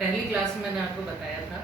पहली क्लास में मैंने आपको बताया था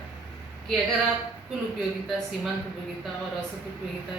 कि अगर आप कुल उपयोगिता, सीमांत उपयोगिता और औसत उपयोगिता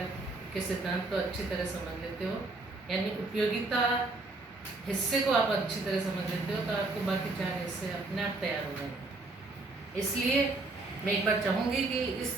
के सिद्धांत को अच्छी तरह समझ लेते हो, यानी उपयोगिता हिस्से को आप अच्छी तरह समझ लेते हो, तो आपको बाकी 4 हिस्से अपने आप तैयार हो जाएंगे। इसलिए मैं एक बार चाहूँगी कि इस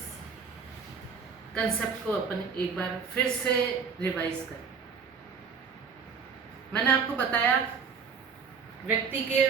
कंसेप्ट को अपन एक बार फिर से रिवाइज करें। मैंने आपको बताया व्यक्ति के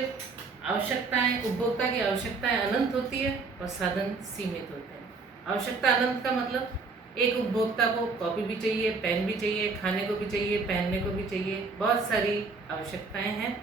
आवश्यकताएं, उपभोक्ता की आवश्यकताएं अनंत होती है और साधन सीमित होते हैं। आवश्यकता अनंत का मतलब एक उपभोक्ता को कॉपी भी चाहिए, पेन भी चाहिए, खाने को भी चाहिए, पहनने को भी चाहिए, बहुत सारी आवश्यकताएं हैं,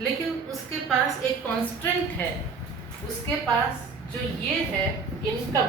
लेकिन उसके पास एक कांस्टेंट है। उसके पास जो ये है इनकम,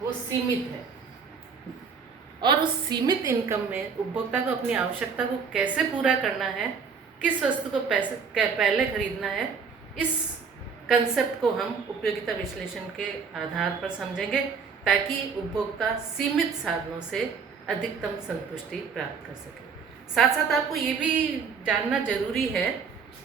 वो सीमित है, और उस सीमित इनकम में उपभोक्ता को अपनी आवश्यकता को कैसे पूरा करना है, किस वस्तु को पहले खरीदना है, इस कंसेप्ट को हम उपयोगिता विश्लेषण के आधार पर समझेंगे, ताकि उपभोक्ता सीमित साधनों से अधिकतम संतुष्टि प्राप्त कर सके। साथ साथ आपको ये भी जानना जरूरी है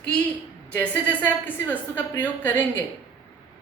कि जैसे जैसे आप किसी वस्तु का प्रयोग करेंगे,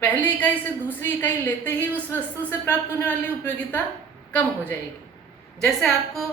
पहली इकाई से दूसरी इकाई लेते ही उस वस्तु से प्राप्त होने वाली उपयोगिता कम हो जाएगी। जैसे आपको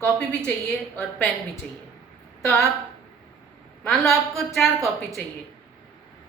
कॉपी भी चाहिए और पेन भी चाहिए, तो आप मान लो आपको 4 कॉपी चाहिए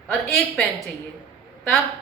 और 1 पेन चाहिए, तो आप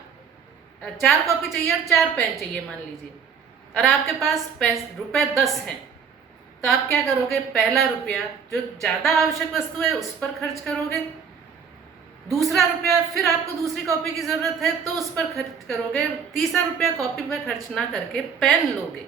4 कॉपी चाहिए और 4 पेन चाहिए मान लीजिए, और आपके पास रुपए 10 हैं, तो आप क्या करोगे? पहला रुपया जो ज़्यादा आवश्यक वस्तु है उस पर खर्च करोगे, दूसरा रुपया फिर आपको दूसरी कॉपी की ज़रूरत है तो उस पर खर्च करोगे, तीसरा रुपया कॉपी पर खर्च ना करके पेन लोगे,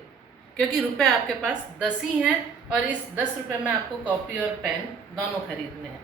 क्योंकि रुपए आपके पास 10 ही हैं और इस 10 रुपये में आपको कॉपी और पेन दोनों खरीदने हैं।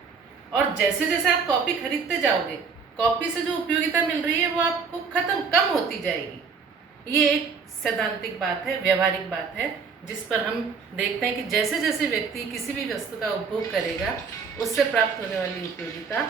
और जैसे जैसे आप कॉपी खरीदते जाओगे, कॉपी से जो उपयोगिता मिल रही है वो आपको कम होती जाएगी। ये एक सैद्धांतिक बात है, व्यवहारिक बात है, जिस पर हम देखते हैं कि जैसे जैसे व्यक्ति किसी भी वस्तु का उपभोग करेगा, उससे प्राप्त होने वाली उपयोगिता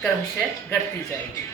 क्रमशः घटती जाएगी।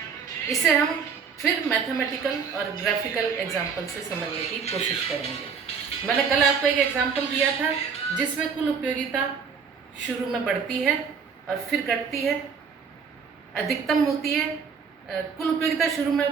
इसे हम फिर मैथमेटिकल और ग्राफिकल एग्जाम्पल से समझने की कोशिश करेंगे। मैंने कल आपको एक एग्जाम्पल दिया था जिसमें कुल उपयोगिता शुरू में बढ़ती है और फिर घटती है, अधिकतम होती है। कुल उपयोगिता शुरू में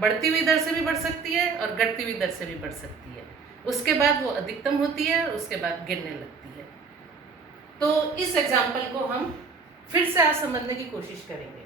बढ़ती हुई दर से भी बढ़ सकती है और घटती हुई दर से भी बढ़ सकती है, उसके बाद वो अधिकतम होती है और उसके बाद गिरने लगती है। तो इस एग्जाम्पल को हम फिर से आज समझने की कोशिश करेंगे।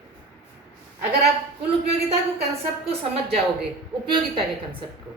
अगर आप कुल उपयोगिता को कंसेप्ट को समझ जाओगे, उपयोगिता के कंसेप्ट को,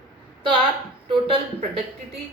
तो आप total productivity,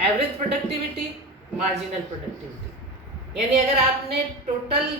average productivity, marginal productivity, यानी अगर आपने टोटल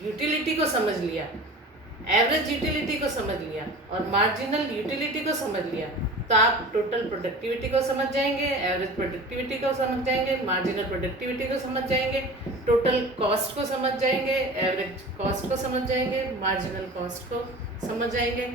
यूटिलिटी को समझ लिया, एवरेज यूटिलिटी को समझ लिया और मार्जिनल यूटिलिटी को समझ लिया, तो आप टोटल प्रोडक्टिविटी को समझ जाएंगे, एवरेज प्रोडक्टिविटी को समझ जाएंगे, मार्जिनल प्रोडक्टिविटी को समझ जाएंगे, टोटल कॉस्ट को समझ जाएंगे, एवरेज कॉस्ट को समझ जाएंगे, मार्जिनल कॉस्ट को समझ जाएंगे,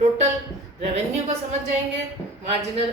टोटल रेवेन्यू को समझ जाएंगे, मार्जिनल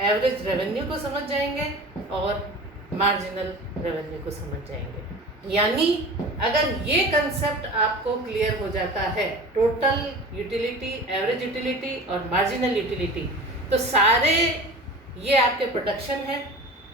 एवरेज रेवेन्यू को समझ जाएंगे और मार्जिनल रेवेन्यू को समझ जाएंगे। यानी अगर ये कंसेप्ट आपको क्लियर हो जाता है, टोटल यूटिलिटी, एवरेज यूटिलिटी और मार्जिनल यूटिलिटी, तो सारे ये आपके प्रोडक्शन है,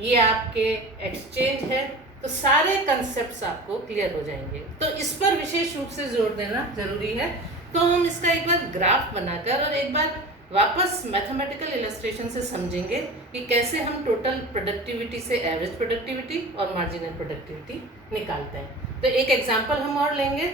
ये आपके एक्सचेंज है, तो सारे कंसेप्ट्स आपको क्लियर हो जाएंगे। तो इस पर विशेष रूप से जोर देना जरूरी है। तो हम इसका एक बार ग्राफ बनाकर और एक बार वापस मैथमेटिकल इलस्ट्रेशन से समझेंगे कि कैसे हम टोटल प्रोडक्टिविटी से एवरेज प्रोडक्टिविटी और मार्जिनल प्रोडक्टिविटी निकालते हैं। तो एक एग्जांपल हम और लेंगे।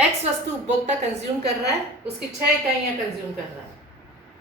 एक्स वस्तु उपभोक्ता कंज्यूम कर रहा है, उसकी 6 इकाइयां कंज्यूम कर रहा है,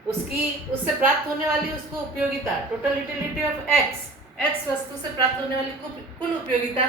उससे प्राप्त होने वाली उसको उपयोगिता, टोटल यूटिलिटी ऑफ एक्स वस्तु से प्राप्त होने वाली कुल उपयोगिता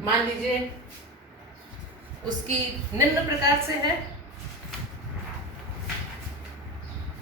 मान लीजिए उसकी निम्न प्रकार से है।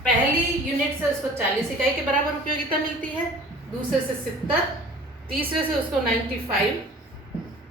पहली यूनिट से उसको 40 इकाई के बराबर उपयोगिता मिलती है, दूसरे से 70, तीसरे से उसको 95,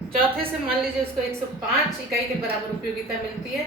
चौथे से मान लीजिए उसको 105 इकाई के बराबर उपयोगिता मिलती है,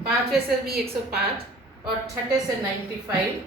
पांचवें से भी 105 और छठे से 95,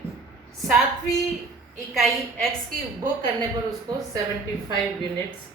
सातवीं इकाई x की उपभोग करने पर उसको 75 यूनिट्स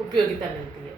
उपयोगिता मिलती है।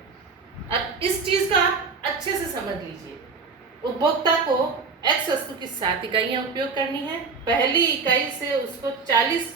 अब इस चीज का आप अच्छे से समझ लीजिए। उपभोक्ता को x वस्तु की 7 इकाइयां उपयोग करनी है। पहली इकाई से उसको 40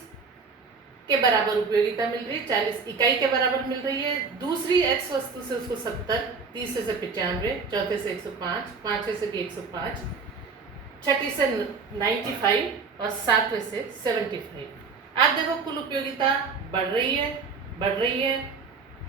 के बराबर उपयोगिता मिल रही है, 40 इकाई के बराबर मिल रही है। दूसरी x वस्तु से उसको 70, तीसरे से 95, चौथे से 105, पांचवे से भी 105, छठी से 95 और सातवें से 75। आप देखो कुल उपयोगिता बढ़ रही है,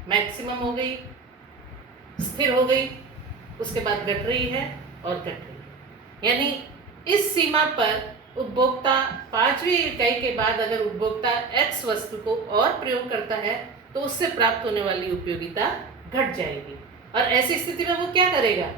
मैक्सिमम हो गई, स्थिर हो गई, उसके बाद घट रही है और घट रही है। यानी इस सीमा पर उपभोक्ता 5वीं इकाई के बाद अगर उपभोक्ता x वस्तु को और प्रयोग करता है तो उससे प्राप्त होने वाली उपयोगिता घट जाएगी, और ऐसी स्थिति में वो क्या करेगा,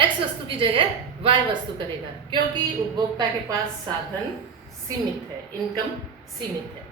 x वस्तु की जगह y वस्तु करेगा, क्योंकि उपभोक्ता के पास साधन सीमित है, इनकम सीमित है।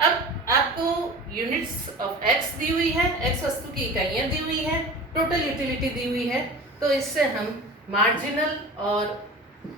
अब आपको यूनिट्स ऑफ x दी हुई है, x वस्तु की इकाइयां दी हुई है, टोटल यूटिलिटी दी हुई है, तो इससे हम मार्जिनल और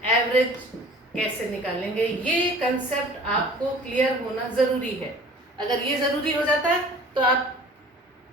एवरेज कैसे निकालेंगे, ये कंसेप्ट आपको क्लियर होना ज़रूरी है। अगर ये ज़रूरी हो जाता है तो आप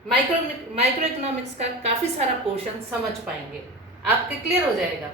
माइक्रो इकोनॉमिक्स का काफ़ी सारा पोर्शन समझ पाएंगे, आपके क्लियर हो जाएगा।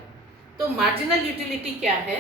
तो मार्जिनल यूटिलिटी क्या है?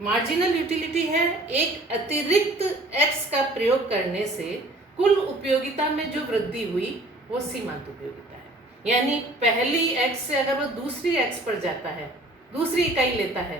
मार्जिनल यूटिलिटी है एक अतिरिक्त x का प्रयोग करने से कुल उपयोगिता में जो वृद्धि हुई वो सीमांत उपयोगिता है। यानी पहली x से अगर वो दूसरी x पर जाता है, दूसरी इकाई लेता है,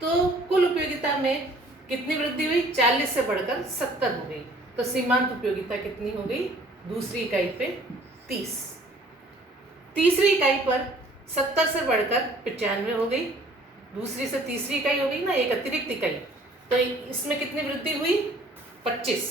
तो कुल उपयोगिता में कितनी वृद्धि हुई, 40 से बढ़कर 70 हो गई। तो सीमांत उपयोगिता कितनी हो गई, दूसरी इकाई पे 30, तीसरी इकाई पर 70 से बढ़कर 95 हो गई, दूसरी से तीसरी इकाई हो गई ना, एक अतिरिक्त इकाई, तो इसमें कितनी वृद्धि हुई, 25।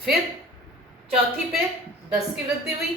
फिर चौथी पे 10 की वृद्धि हुई,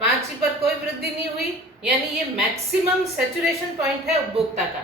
पांचवी पर कोई वृद्धि नहीं हुई, यानी ये मैक्सिमम सैचुरेशन पॉइंट है उपभोक्ता का।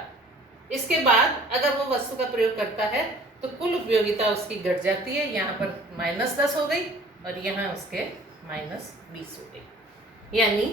इसके बाद अगर वो वस्तु का प्रयोग करता है तो कुल उपयोगिता उसकी घट जाती है, यहाँ पर -10 हो गई और यहाँ उसके -20 हो गई। यानी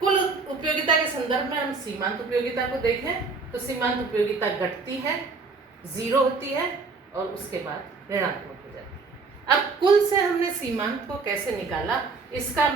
कुल उपयोगिता के संदर्भ में हम सीमांत उपयोगिता को देखें तो सीमांत उपयोगिता घटती है, 0 होती है और उसके बाद ऋणात्मक हो जाती है। अब कुल से हमने सीमांत को कैसे निकाला, इसका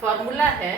फॉर्मूला है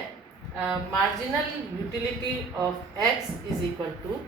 marginal utility of x is equal to,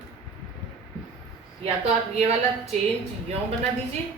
या तो आप ये वाला चेंज यों बना दीजिए,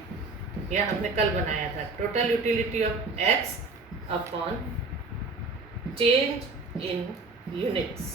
या हमने कल बनाया था total utility of x upon change in units.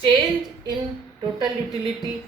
Change in total utility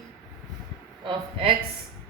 of x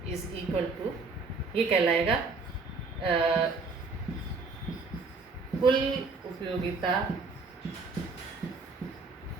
is equal to, ये कहलाएगा कुल उपयोगिता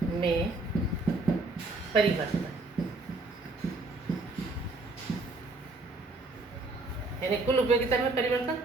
में परिवर्तन, यानी कुल उपयोगिता में परिवर्तन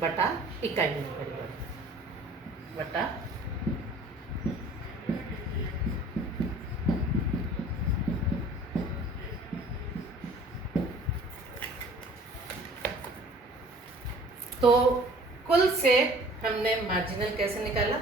बटा इकाई में परिवर्तन बटा तो कुल से हमने मार्जिनल कैसे निकाला,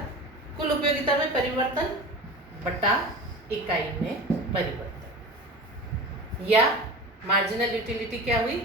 कुल उपयोगिता में परिवर्तन बटा इकाई में परिवर्तन, या मार्जिनल यूटिलिटी क्या हुई,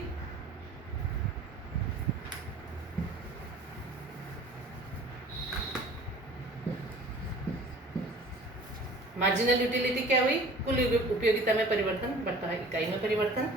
मार्जिनल यूटिलिटी क्या हुई, कुल उपयोगिता में परिवर्तन बटा इकाई में परिवर्तन,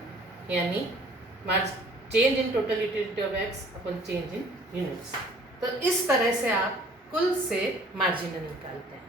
यानी change in total utility of x upon change in units. तो इस तरह से आप कुल से मार्जिनल निकालते हैं।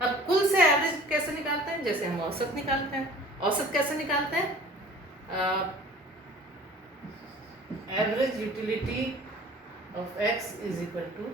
अब कुल से एवरेज कैसे निकालते हैं, जैसे हम औसत निकालते हैं। औसत कैसे निकालते हैं, average utility of x is equal to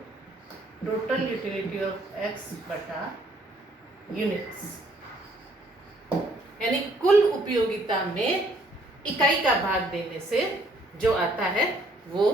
total utility of x बटा यूनिट्स, यानी कुल उपयोगिता में इकाई का भाग देने से जो आता है वो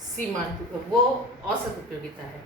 सीमांत, वो औसत उपयोगिता है।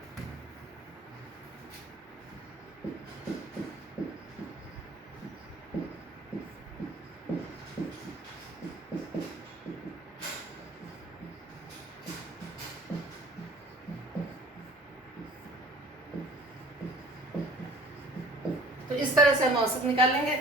तो इस तरह से हम औसत निकालेंगे।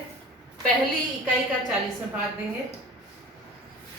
पहली इकाई का 40 में भाग देंगे,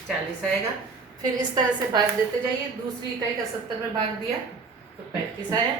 40 आएगा। फिर इस तरह से भाग देते जाइए, दूसरी इकाई का 70 में भाग दिया तो 35 आया,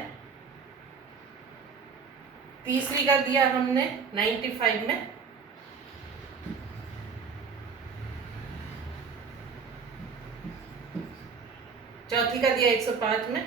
तीसरी का दिया हमने 95 में, चौथी का दिया 105 में,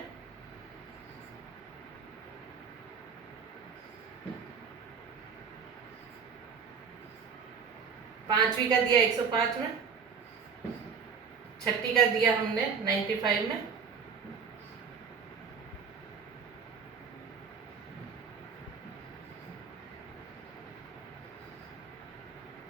पांचवी का दिया 105 में, छठी का दिया हमने 95 में,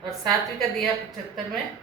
और सातवीं का दिया 75 में।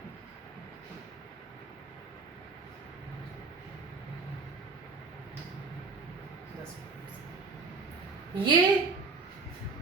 ये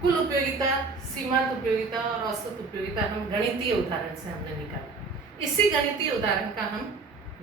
कुल उपयोगिता, सीमांत उपयोगिता और औसत उपयोगिता हम गणितीय उदाहरण से हमने निकाला। इसी गणितीय उदाहरण का हम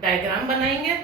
डायग्राम बनाएंगे।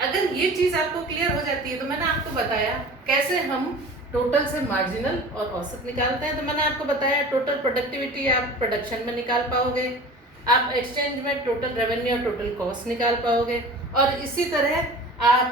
अगर ये चीज आपको क्लियर हो जाती है तो मैंने आपको बताया कैसे हम टोटल से मार्जिनल और औसत निकालते हैं। तो मैंने आपको बताया टोटल प्रोडक्टिविटी आप प्रोडक्शन में निकाल पाओगे, आप एक्सचेंज में टोटल रेवेन्यू और टोटल कॉस्ट निकाल पाओगे, और इसी तरह आप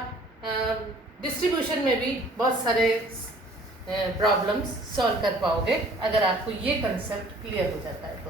डिस्ट्रीब्यूशन में भी बहुत सारे प्रॉब्लम्स सॉल्व कर पाओगे अगर आपको ये कंसेप्ट क्लियर हो जाता है तो।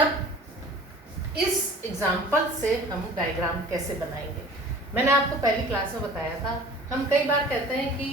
अब इस एग्जाम्पल से हम डायग्राम कैसे बनाएंगे, मैंने आपको पहली क्लास में बताया था। हम कई बार कहते हैं कि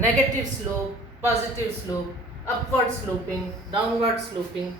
negative slope, positive slope, upward sloping, downward sloping.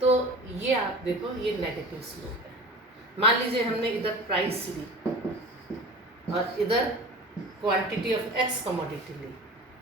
तो ये आप देखो, ये नेगेटिव स्लोप है। मान लीजिए हमने इधर प्राइस ली और इधर क्वांटिटी ऑफ एक्स कमोडिटी ली,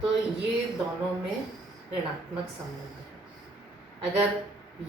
तो ये दोनों में ऋणात्मक संबंध है। अगर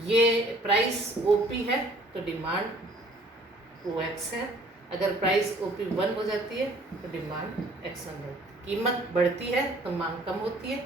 ये प्राइस ओपी है तो डिमांड ओ एक्स है, अगर प्राइस ओपी 1 हो जाती है तो डिमांड एक्स 1 है। कीमत बढ़ती है तो मांग कम होती है,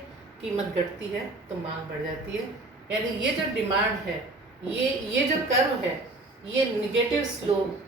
कीमत घटती है तो मांग बढ़ जाती है। यानी ये जो डिमांड है, ये जो कर्व है, ये निगेटिव स्लोप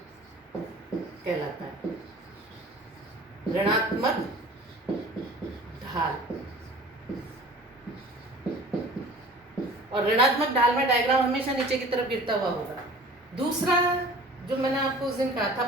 कहलाता है, ऋणात्मक ढाल। और ऋणात्मक ढाल में डायग्राम हमेशा नीचे की तरफ गिरता हुआ होगा। दूसरा जो मैंने आपको उस दिन कहा था,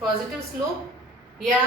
पॉजिटिव स्लोप या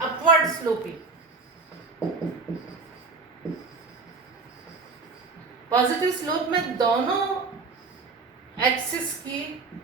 अपवर्ड स्लोपिंग। पॉजिटिव स्लोप में दोनों एक्सिस की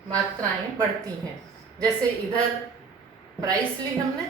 मात्राएं बढ़ती हैं। जैसे इधर प्राइस ली हमने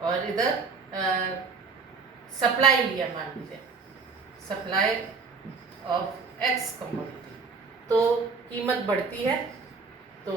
और इधर सप्लाई लिया, मान लीजिए सप्लाई ऑफ एक्स कमोडिटी, तो कीमत बढ़ती है तो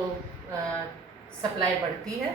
सप्लाई बढ़ती है,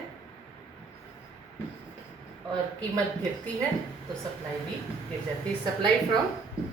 और कीमत गिरती है तो सप्लाई भी गिर जाती है। Supply from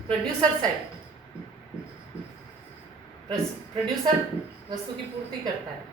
producer side, producer वस्तु की पूर्ति करता है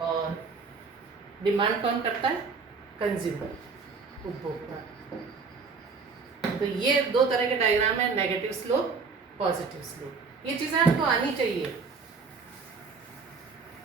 और डिमांड कौन करता है? कंज्यूमर, उपभोक्ता। तो ये दो तरह के डायग्राम है, नेगेटिव स्लोप, पॉजिटिव स्लोप। ये चीज़ें आपको आनी चाहिए।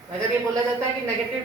अगर ये बोला जाता है कि नेगेटिव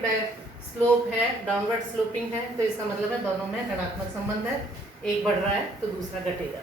स्लोप है, डाउनवर्ड स्लोपिंग है, तो इसका मतलब है दोनों में ऋणात्मक संबंध है, एक बढ़ रहा है तो दूसरा घटेगा।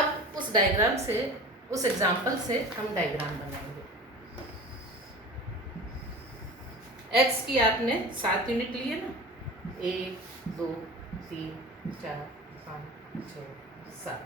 अब उस डायग्राम से, उस एग्जाम्पल से हम डायग्राम बनाएंगे। एक्स की आपने 7 यूनिट लिए ना, 1 2 3 4 5 6 7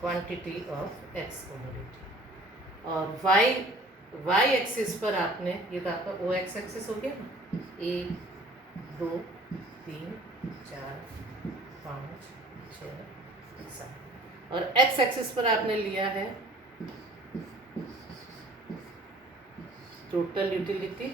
क्वांटिटी ऑफ एक्स कमोडिटी। और वाई एक्सिस पर आपने, ये तो आपका ओ एक्स एक्सिस हो गया ना, 1 2 3 4 5 6 7, और एक्स एक्सिस पर आपने लिया है टोटल यूटिलिटी,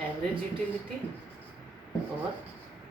एवरेज यूटिलिटी और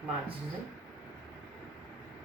marginal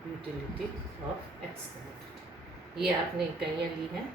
utility of x commodity. ये आपने इकाइयाँ ली हैं।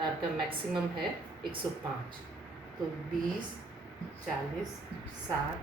आपका मैक्सिमम है 105, तो 20 40 60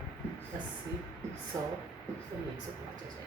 80 100, तो 105 आ जाएगा।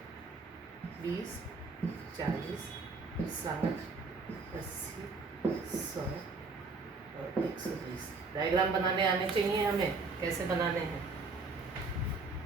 20 40 60 80 100 और 120। डायग्राम बनाने आने चाहिए हमें, कैसे बनाने हैं।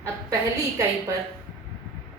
अब पहली इकाई पर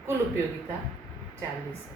कुल उपयोगिता 40 है,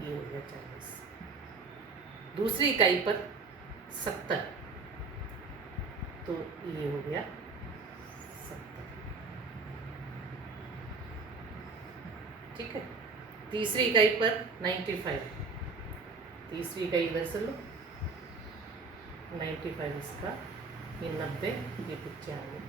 ये हो गया 40। दूसरी इकाई पर 70, तो ये हो गया 70। ठीक है, तीसरी इकाई पर 95, तीसरी इकाई इधर से लो, 95 इसका, ये 90, ये 95,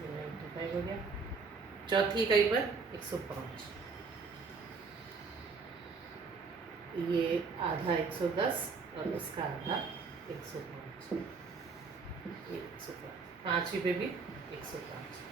ये 95 हो गया। चौथी इकाई पर 105, ये आधा 110 और इसका आधा 105, ये 105। पाँचवीं पे भी 105,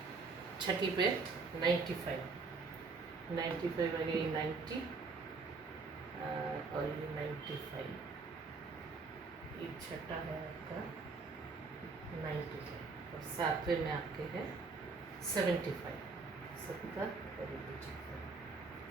छठी पे 95, 95 आ गया, ये 90 और ये 95, ये छठा है आपका 95 और सातवें में आपके हैं 75, 70 और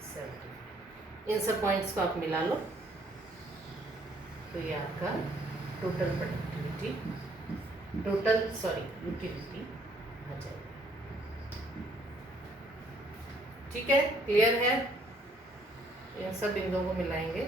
75। इन सब पॉइंट्स को आप मिला लो तो ये आपका टोटल प्रोडक्टिविटी, यूटिलिटी आ जाएगी। ठीक है, क्लियर है? इन सब बिंदुओं को मिलाएंगे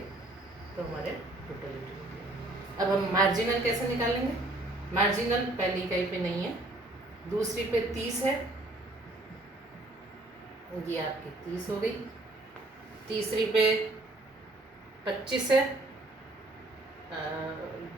तो हमारे टोटल यूटिलिटी। अब हम मार्जिनल कैसे निकालेंगे? मार्जिनल पहली इकाई पे नहीं है, दूसरी पे 30 है, ये आपकी 30 हो गई। तीसरी पे 25 है,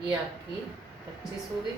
ये आपकी 25 हो गई।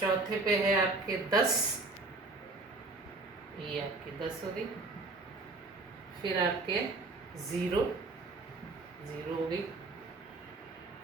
चौथे पे है आपके 10, ये आपकी 10 हो गई। फिर आपके 0 हो गई।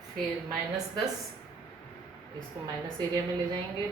फिर -10, इसको माइनस एरिया में ले जाएंगे,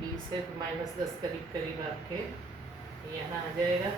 20 है तो -10 करीब करीब आपके यहाँ आ जाएगा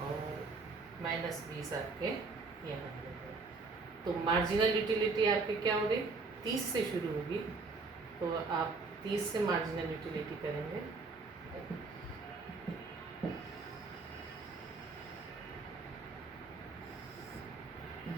और -20 आपके यहाँ आ जाएगा। तो मार्जिनल यूटिलिटी आपके क्या हो गई? 30 से शुरू होगी, तो आप 30 से मार्जिनल यूटिलिटी करेंगे।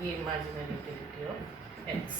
ये मार्जिनल यूटिलिटी ऑफ एक्स,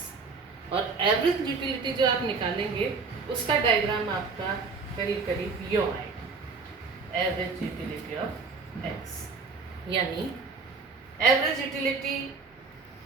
और एवरेज यूटिलिटी जो आप निकालेंगे उसका डायग्राम आपका करीब करीब यो आएगा। एवरेज यूटिलिटी ऑफ एक्स, यानी एवरेज यूटिलिटी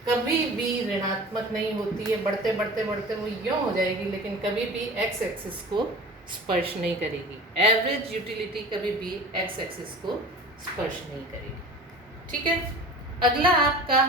कभी भी ऋणात्मक नहीं होती है, बढ़ते बढ़ते बढ़ते वो यो हो जाएगी, लेकिन कभी भी एक्स एक्सिस को स्पर्श नहीं करेगी। एवरेज यूटिलिटी कभी भी एक्स एक्सिस को स्पर्श नहीं करेगी। ठीक है, अगला आपका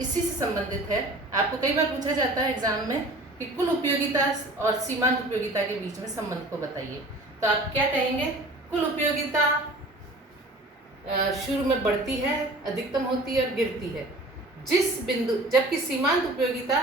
इसी से संबंधित है। आपको कई बार पूछा जाता है एग्जाम में कि कुल उपयोगिता और सीमांत उपयोगिता के बीच में संबंध को बताइए, तो आप क्या कहेंगे? कुल उपयोगिता शुरू में बढ़ती है, अधिकतम होती है और गिरती है जिस बिंदु, जबकि सीमांत उपयोगिता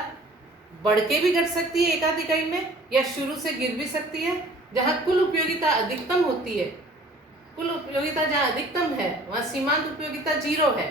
बढ़ के भी घट सकती है एक आध इकाई में, या शुरू से गिर भी सकती है। जहाँ कुल उपयोगिता अधिकतम होती है, कुल उपयोगिता जहाँ अधिकतम है वहाँ सीमांत उपयोगिता 0 है,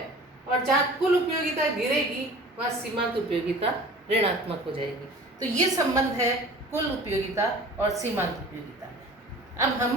और जहाँ कुल उपयोगिता गिरेगी वहाँ सीमांत उपयोगिता ऋणात्मक हो जाएगी। तो ये संबंध है कुल उपयोगिता और सीमांत उपयोगिता में। अब हम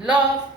law of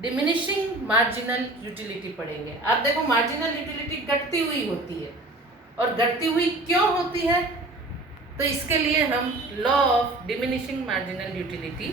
diminishing marginal utility पढ़ेंगे। आप देखो, मार्जिनल यूटिलिटी घटती हुई होती है, और घटती हुई क्यों होती है? तो इसके लिए हम law of diminishing marginal utility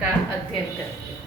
का अध्ययन करेंगे।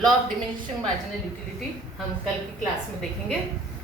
Law of diminishing marginal utility हम कल की क्लास में देखेंगे।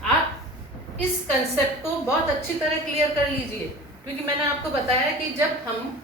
आप इस कंसेप्ट को बहुत अच्छी तरह क्लियर कर लीजिए, क्योंकि मैंने आपको बताया कि जब हम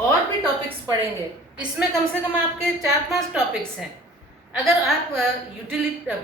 और भी टॉपिक्स पढ़ेंगे, इसमें कम से कम आपके 4-5 टॉपिक्स हैं। अगर आप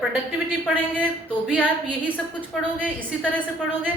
प्रोडक्टिविटी पढ़ेंगे तो भी आप यही सब कुछ पढ़ोगे, इसी तरह से पढ़ोगे,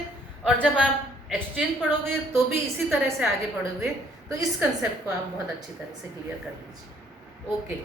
और जब आप एक्सचेंज पढ़ोगे तो भी इसी तरह से आगे पढ़ोगे। तो इस कंसेप्ट को आप बहुत अच्छी तरह से क्लियर कर लीजिए। ओके,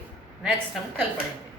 नेक्स्ट हम कल पढ़ेंगे।